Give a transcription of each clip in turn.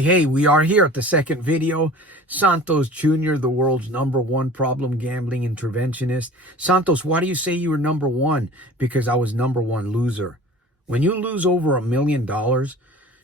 Hey, we are here at the second video. Santos Jr., the world's #1 problem gambling interventionist. Santos, why do you say you were #1? Because I was #1 loser. When you lose over $1 million,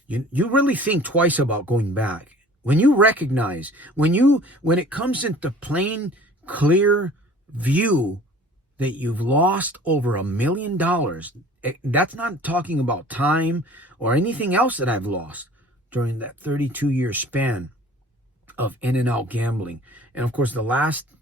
you really think twice about going back. When you recognize, when it comes into plain, clear view that you've lost over $1 million, that's not talking about time or anything else that I've lost during that 32-year span of in and out gambling. And of course,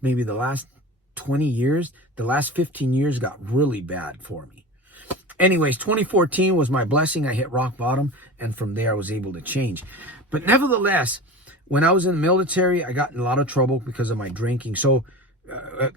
maybe the last 20 years, the last 15 years got really bad for me. Anyways, 2014 was my blessing. I hit rock bottom, and from there I was able to change. But nevertheless, when I was in the military, I got in a lot of trouble because of my drinking. So,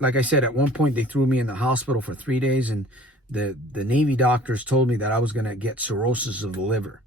like I said, at one point they threw me in the hospital for 3 days, and the Navy doctors told me that I was going to get cirrhosis of the liver.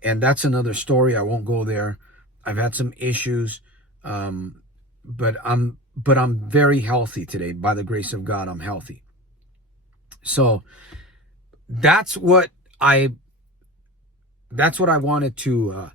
And that's another story. I won't go there. I've had some issues, but I'm very healthy today. By the grace of God, I'm healthy. So that's what I wanted to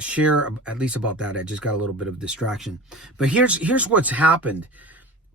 share, at least about that. I just got a little bit of distraction. But here's what's happened.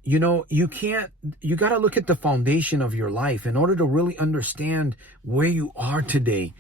You know, you got to look at the foundation of your life in order to really understand where you are today.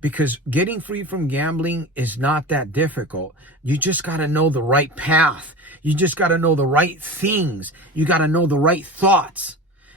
Because getting free from gambling is not that difficult. You just got to know the right path. You just got to know the right things. You got to know the right thoughts.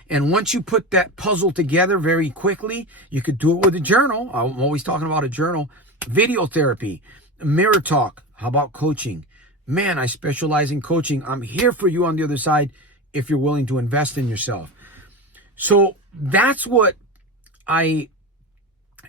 And once you put that puzzle together very quickly, you could do it with a journal. I'm always talking about a journal. Video therapy, mirror talk. How about coaching? Man, I specialize in coaching. I'm here for you on the other side if you're willing to invest in yourself. So that's what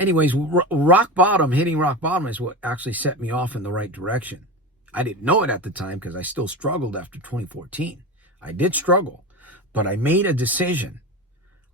anyways, hitting rock bottom is what actually set me off in the right direction. I didn't know it at the time because I still struggled after 2014. I did struggle, but I made a decision.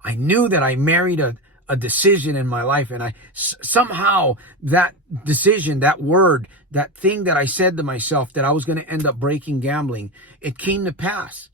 I knew that I married a decision in my life, and somehow that decision, that word, that thing that I said to myself that I was going to end up breaking gambling, it came to pass.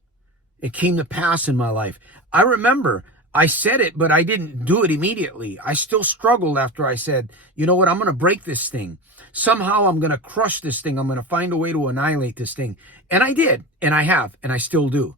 It came to pass in my life. I remember I said it, but I didn't do it immediately. I still struggled after I said, you know what, I'm going to break this thing. Somehow I'm going to crush this thing. I'm going to find a way to annihilate this thing. And I did, and I have, and I still do.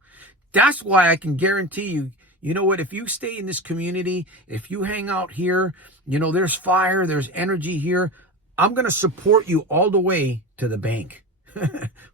That's why I can guarantee you, you know what, if you stay in this community, if you hang out here, you know, there's fire, there's energy here. I'm going to support you all the way to the bank.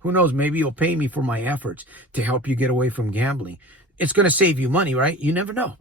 Who knows, maybe you'll pay me for my efforts to help you get away from gambling. It's going to save you money, right? You never know.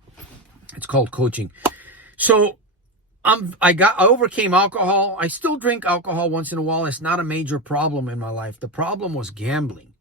It's called coaching. So I overcame alcohol. I still drink alcohol once in a while. It's not a major problem in my life. The problem was gambling.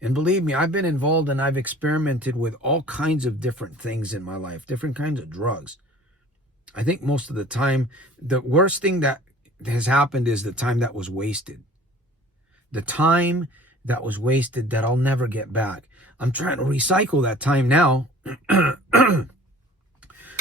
And believe me, I've been involved and I've experimented with all kinds of different things in my life, different kinds of drugs. I think most of the time, the worst thing that has happened is the time that was wasted. The time that was wasted that I'll never get back. I'm trying to recycle that time now.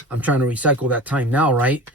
I'm trying to recycle that time now, right?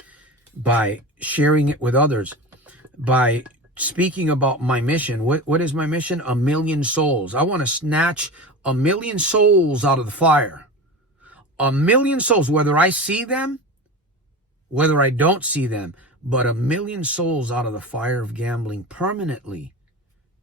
By sharing it with others, by speaking about my mission. What is my mission? 1 million souls. I want to snatch 1 million souls out of the fire. 1 million souls, whether I see them, whether I don't see them, but 1 million souls out of the fire of gambling permanently.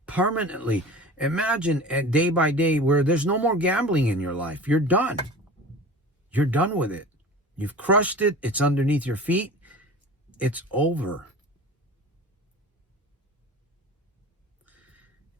Permanently. Imagine day by day where there's no more gambling in your life. You're done. You're done with it. You've crushed it. It's underneath your feet. It's over.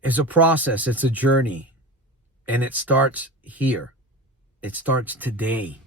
It's a process. It's a journey. And it starts here. It starts today.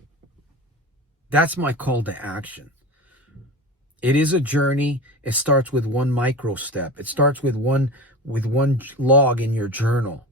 That's my call to action. It is a journey. It starts with one micro step. It starts with one log in your journal.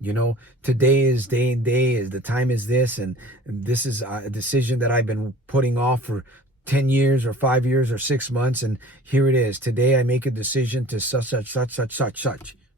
You know, today is day and day, is the time is this, and this is a decision that I've been putting off for 10 years or 5 years or 6 months, and here it is. Today I make a decision to such,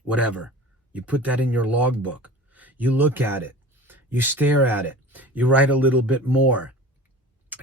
whatever. You put that in your logbook. You look at it. You stare at it. You write a little bit more.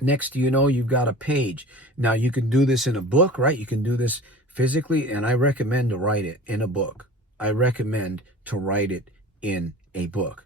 Next, you know, you've got a page. Now, you can do this in a book, right? You can do this physically, and I recommend to write it in a book. I recommend to write it in a book.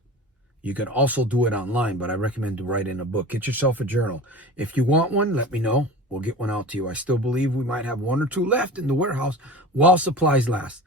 You can also do it online, but I recommend to write in a book. Get yourself a journal. If you want one, let me know. we'll get one out to you. I still believe we might have 1 or 2 left in the warehouse while supplies last.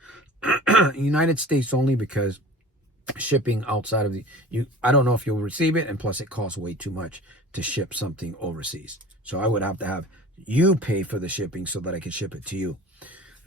United States only, because shipping outside of I don't know if you'll receive it, and plus it costs way too much to ship something overseas. So I would have to have you pay for the shipping so that I can ship it to you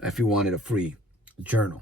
if you wanted a free journal.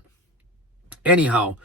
Anyhow,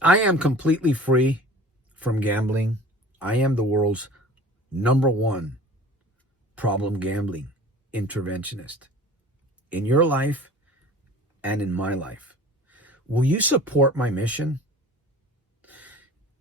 I am completely free from gambling. I am the world's #1 problem gambling interventionist in your life and in my life. Will you support my mission?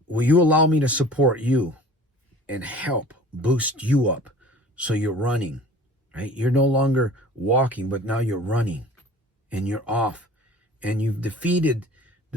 Will you allow me to support you and help boost you up so you're running, right? You're no longer walking, but now you're running and you're off, and you've defeated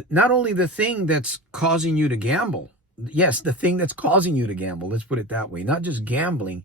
not only the thing that's causing you to gamble. Yes, the thing that's causing you to gamble. Let's put it that way. Not just gambling,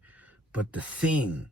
but the thing,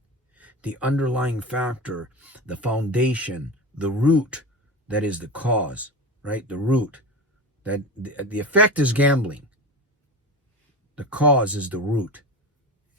the underlying factor, the foundation, the root that is the cause, right? The root. That the effect is gambling. The cause is the root.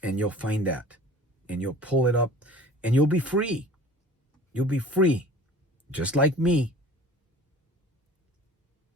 And you'll find that. And you'll pull it up. And you'll be free. You'll be free. Just like me.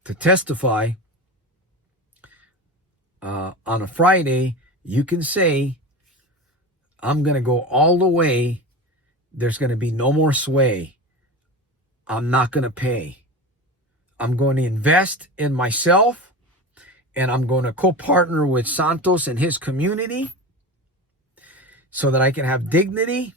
To testify on a Friday, you can say, I'm going to go all the way. There's going to be no more sway. I'm not going to pay. I'm going to invest in myself, and I'm going to co-partner with Santos and his community so that I can have dignity,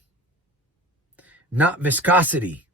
not viscosity,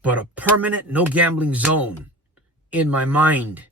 but a permanent no gambling zone in my mind.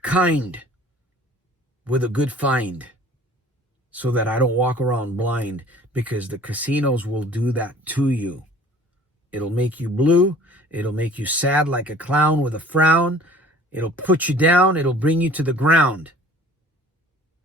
Kind, with a good find, so that I don't walk around blind, because the casinos will do that to you. It'll make you blue. It'll make you sad like a clown with a frown. It'll put you down. It'll bring you to the ground.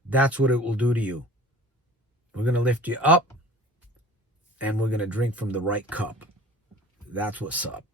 That's what it will do to you. We're going to lift you up, and we're going to drink from the right cup. That's what's up.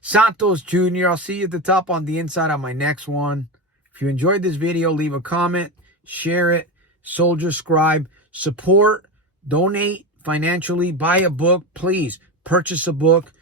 Santos Jr., I'll see you at the top on the inside on my next one. If you enjoyed this video, leave a comment, share it, soldier scribe, support, donate financially, buy a book, please. Purchase a book,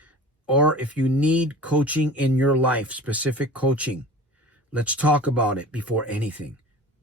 or if you need coaching in your life, specific coaching, let's talk about it before anything.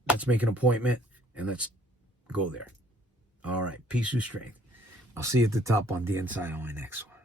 Let's make an appointment and let's go there. All right. Peace through strength. I'll see you at the top on the inside on my next one.